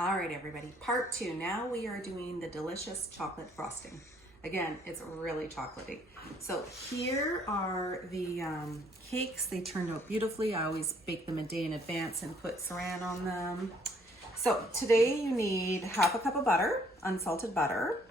All right, everybody, part 2. Now we are doing the delicious chocolate frosting. Again, it's really chocolatey. So here are the cakes. They turned out beautifully. I always bake them a day in advance and put saran on them. So today you need half a cup of butter, unsalted butter.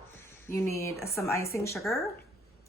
You need some icing sugar.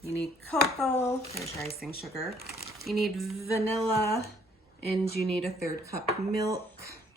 You need cocoa. There's your icing sugar. You need vanilla, and you need a 1/3 cup milk.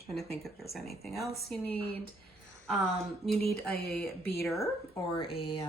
Trying to think if there's anything else you need. You need a beater or a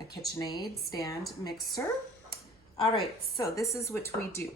KitchenAid stand mixer. All right, so this is what we do.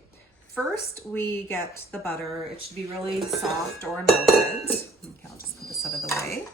First, we get the butter. It should be really soft or melted. Okay, I'll just put this out of the way.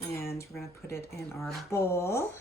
And we're gonna put it in our bowl.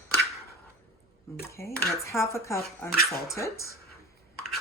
Okay, and it's half a cup unsalted.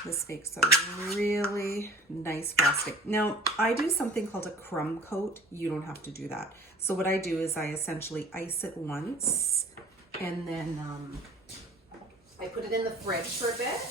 This makes a really nice frosting. Now, I do something called a crumb coat. You don't have to do that. So what I do is I essentially ice it once, and then I put it in the fridge for a bit,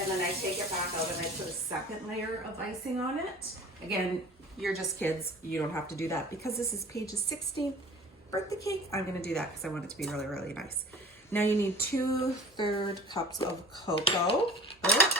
and then I take it back out and I put a second layer of icing on it. Again, you're just kids. You don't have to do that. Because this is Paige's 16th birthday cake, I'm gonna do that because I want it to be really, really nice. Now you need 2/3 cups of cocoa. Oh,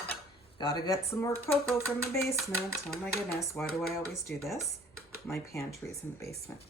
gotta get some more cocoa from the basement. Oh my goodness, why do I always do this? My pantry is in the basement.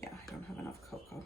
Yeah, I don't have enough cocoa.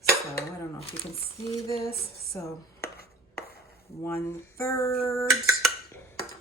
So I don't know if you can see this. So 1/3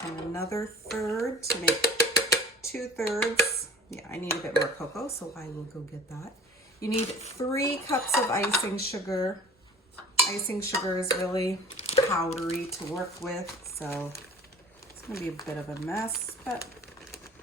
and another third to make 2/3. Yeah, I need a bit more cocoa, so I will go get that. You need 3 cups of icing sugar. Icing sugar is really powdery to work with, so it's gonna be a bit of a mess, but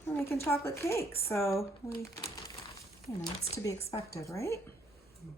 we're making chocolate cake, so it's to be expected, right?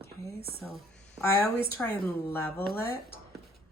Okay, so I always try and level it.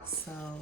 So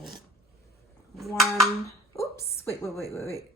wait.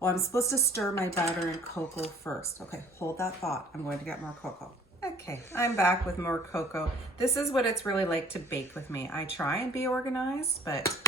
Oh, I'm supposed to stir my batter in cocoa first. Okay, hold that thought. I'm going to get more cocoa. Okay, I'm back with more cocoa. This is what it's really like to bake with me. I try and be organized, but,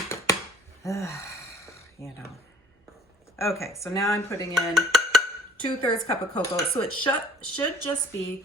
Okay, so now I'm putting in 2/3 cup of cocoa. So it should just be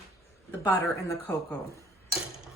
the butter and the cocoa.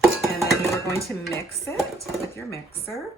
And then you're going to mix it with your mixer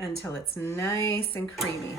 until it's nice and creamy.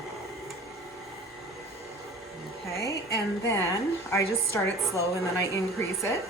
Okay, and then I just start it slow and then I increase it.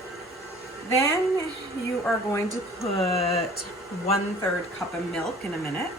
Then you are going to put 1/3 cup of milk in a minute.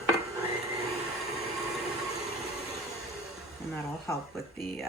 And that'll help with the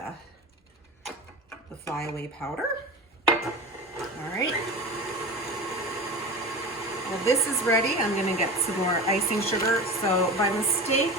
flyaway powder. All right. Well, this is ready. I'm gonna get some more icing sugar. So by mistake,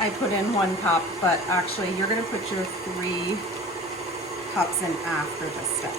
I put in 1 cup, but actually you're gonna put your 3 cups in after this step,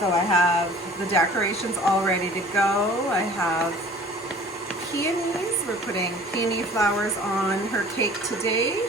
So I have the decorations all ready to go. I have peonies. We're putting peony flowers on her cake today.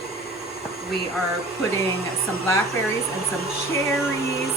We are putting some blackberries and some cherries,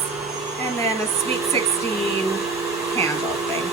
and then a sweet 16 candle thing.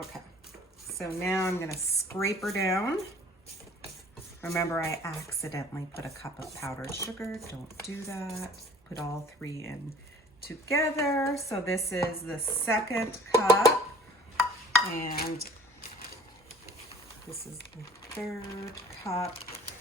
Okay, so now I'm gonna scrape her down. Remember, I accidentally put a cup of powdered sugar. Don't do that. Put all 3 in together. So this is the 2nd cup, and this is the 3rd cup.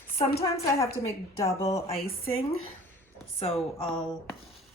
Sometimes I have to make double icing, so I'll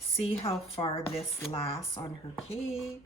see how far this lasts on her cake,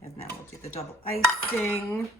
and then we'll do the double icing.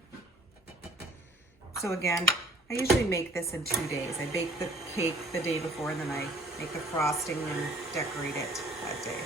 So again, I usually make this in 2 days. I bake the cake the day before, and then I make the frosting and decorate it that day.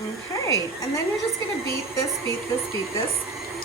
Okay, and then you're just gonna beat this,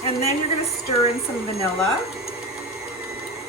and then you're gonna stir in some vanilla.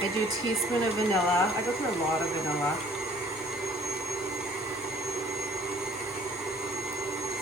I do a teaspoon of vanilla. I go through a lot of vanilla.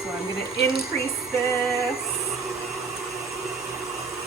So I'm gonna increase this.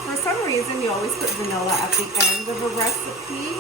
For some reason, you always put vanilla at the end of a recipe.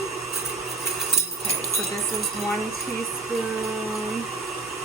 Okay, so this is 1 teaspoon.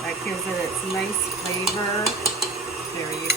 I gives it its nice flavor. There you go.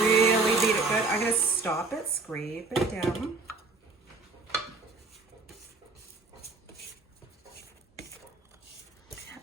Really beat it good. I'm gonna stop it, scrape it down.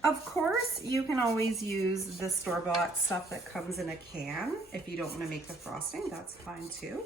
Of course, you can always use the store-bought stuff that comes in a can. If you don't want to make the frosting, that's fine too.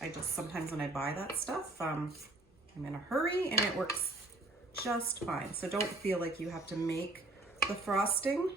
I just, sometimes when I buy that stuff, I'm in a hurry and it works just fine. So don't feel like you have to make the frosting.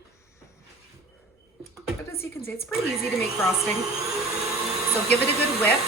But as you can see, it's pretty easy to make frosting. So give it a good whip.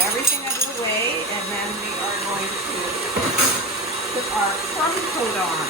Everything out of the way, and then we are going to put our crumb coat on.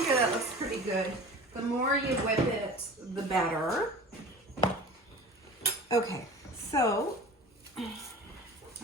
Okay, that looks pretty good. The more you whip it, the better. Okay, so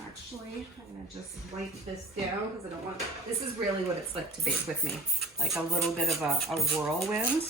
actually, I'm gonna just wipe this down because I don't want, this is really what it's like to bake with me. Like a little bit of a whirlwind.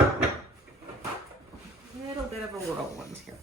A little bit of a whirlwind here.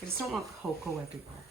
I just don't want cocoa everywhere.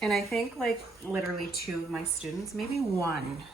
And I think like literally 2 of my students, maybe 1,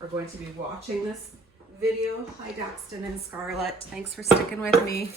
are going to be watching this video. Hi Daxton and Scarlett, thanks for sticking with me.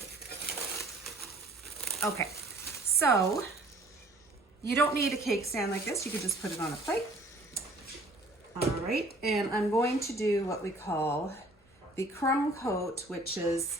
Okay, so you don't need a cake stand like this. You could just put it on a plate. All right, and I'm going to do what we call the crumb coat, which is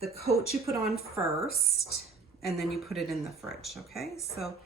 the coat you put on first, and then you put it in the fridge, okay? So,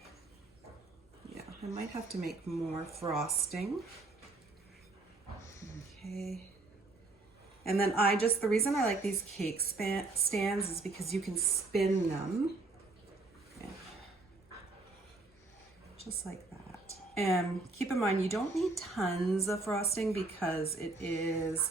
yeah, I might have to make more frosting. Okay. And then the reason I like these cake stands is because you can spin them. Just like that. And keep in mind, you don't need tons of frosting because it is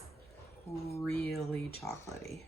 really chocolatey.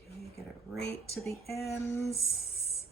Okay, get it right to the ends.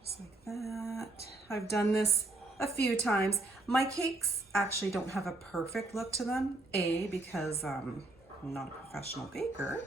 Just like that. I've done this a few times. My cakes actually don't have a perfect look to them. A, because I'm not a professional baker.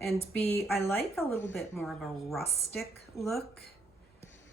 And B, I like a little bit more of a rustic look.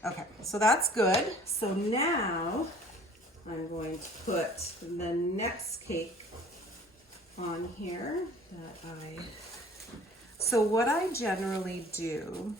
Okay, so that's good. So now I'm going to put the next cake on here so what I generally do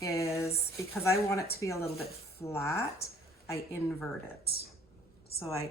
is, because I want it to be a little bit flat, I invert it. So I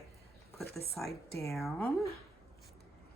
put the side down.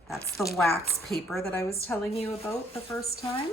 That's the wax paper that I was telling you about the first time.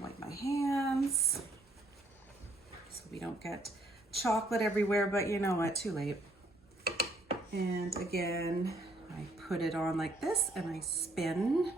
Wipe my hands so we don't get chocolate everywhere, but you know what, too late. And again, I put it on like this and I spin,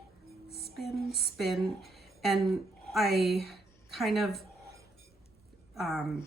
spin, spin, and I kind of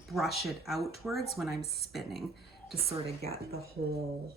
brush it outwards when I'm spinning to sort of get the whole,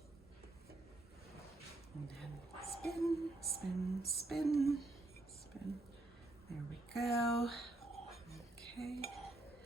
and then spin, spin, spin, spin. There we go. Okay.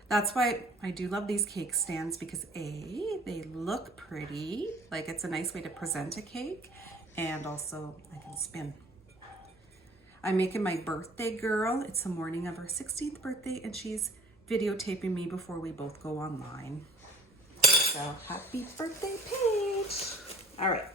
That's why I do love these cake stands, because A, they look pretty, like it's a nice way to present a cake, and also I can spin. I'm making my birthday girl. It's the morning of her 16th birthday, and she's videotaping me before we both go online. So happy birthday, Paige. All right,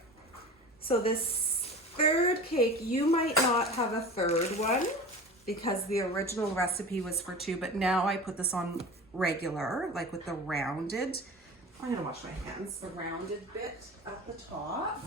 so this third cake, you might not have a third one because the original recipe was for 2, but now I put this on regular, like with the rounded, I'm gonna wash my hands, the rounded bit at the top.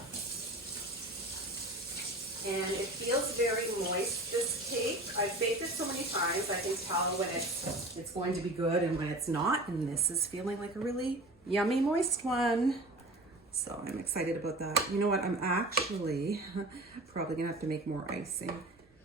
And it feels very moist, this cake. I've baked it so many times, I can tell when it's going to be good and when it's not. And this is feeling like a really yummy, moist one. So I'm excited about that. You know what, I'm actually probably gonna have to make more icing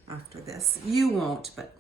after this. You won't, but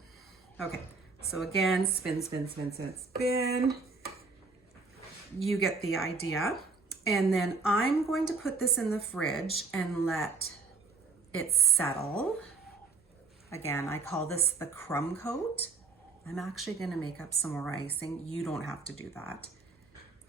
okay. So again, spin, spin, spin, spin, spin. You get the idea. And then I'm going to put this in the fridge and let it settle. Again, I call this the crumb coat. I'm actually gonna make up some more icing. You don't have to do that.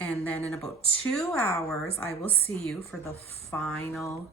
And then in about 2 hours, I will see you for the final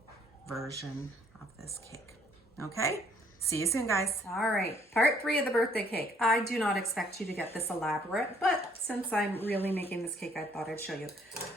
version of this cake. Okay? See you soon, guys. All right, part 3 of the birthday cake. I do not expect you to get this elaborate, but since I'm really making this cake, I thought I'd show you.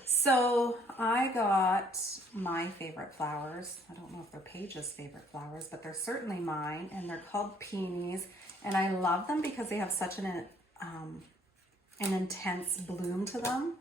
So I got my favorite flowers. I don't know if they're Paige's favorite flowers, but they're certainly mine, and they're called peonies. And I love them because they have such an intense bloom to them.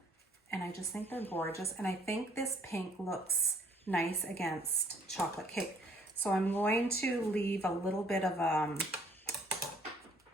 And I just think they're gorgeous. And I think this pink looks nice against chocolate cake. So I'm going to leave a little bit of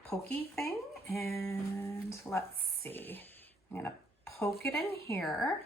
pokey thing, and let's see. I'm gonna poke it in here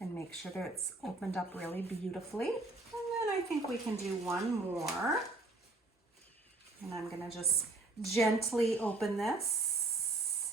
and make sure that it's opened up really beautifully. And then I think we can do one more. And I'm gonna just gently open this.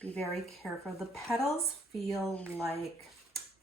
Be very careful. The petals feel like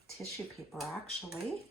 tissue paper actually.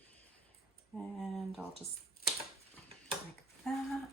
And I'll just like that.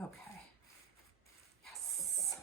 Okay. Yes.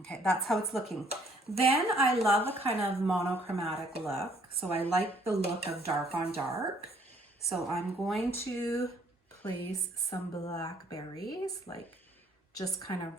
Okay, that's how it's looking. Then I love a kind of monochromatic look. So I like the look of dark on dark. So I'm going to place some blackberries, like just kind of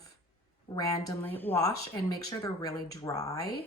randomly wash and make sure they're really dry.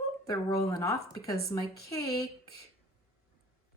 Oop, they're rolling off because my cake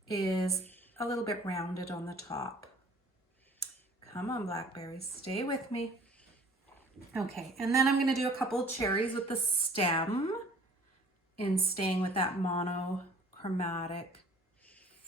is a little bit rounded on the top. Come on, blackberries, stay with me. Okay, and then I'm gonna do a couple cherries with the stem in staying with that monochromatic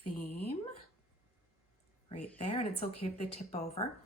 theme right there. And it's okay if they tip over.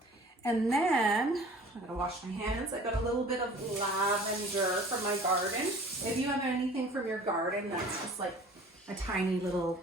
And then I'm gonna wash my hands. I got a little bit of lavender from my garden. If you have anything from your garden that's just like a tiny little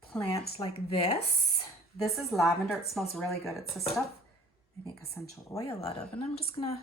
plant like this. This is lavender. It smells really good. It's the stuff I make essential oil out of. And I'm just gonna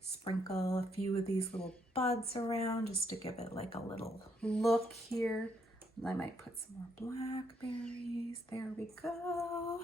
sprinkle a few of these little buds around just to give it like a little look here. And I might put some more blackberries. There we go.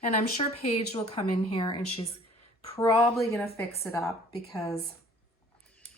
And I'm sure Paige will come in here and she's probably gonna fix it up because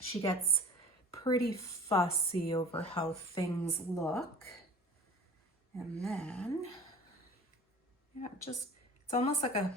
she gets pretty fussy over how things look. And then, yeah, just, it's almost like a,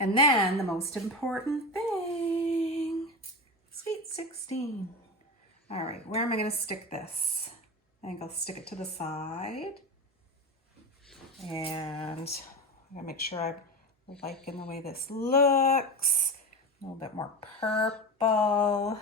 and then the most important thing, Sweet 16. All right, where am I gonna stick this? I think I'll stick it to the side. And I'm gonna make sure I'm liking the way this looks. A little bit more purple.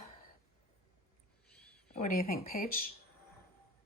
What do you think, Paige?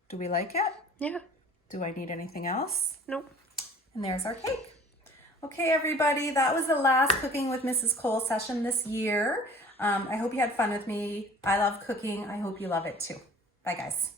Do we like it? Yeah. Do I need anything else? Nope. And there's our cake. Okay, everybody, that was the last Cooking with Mrs. Cole session this year. I hope you had fun with me. I love cooking. I hope you love it too. Bye, guys.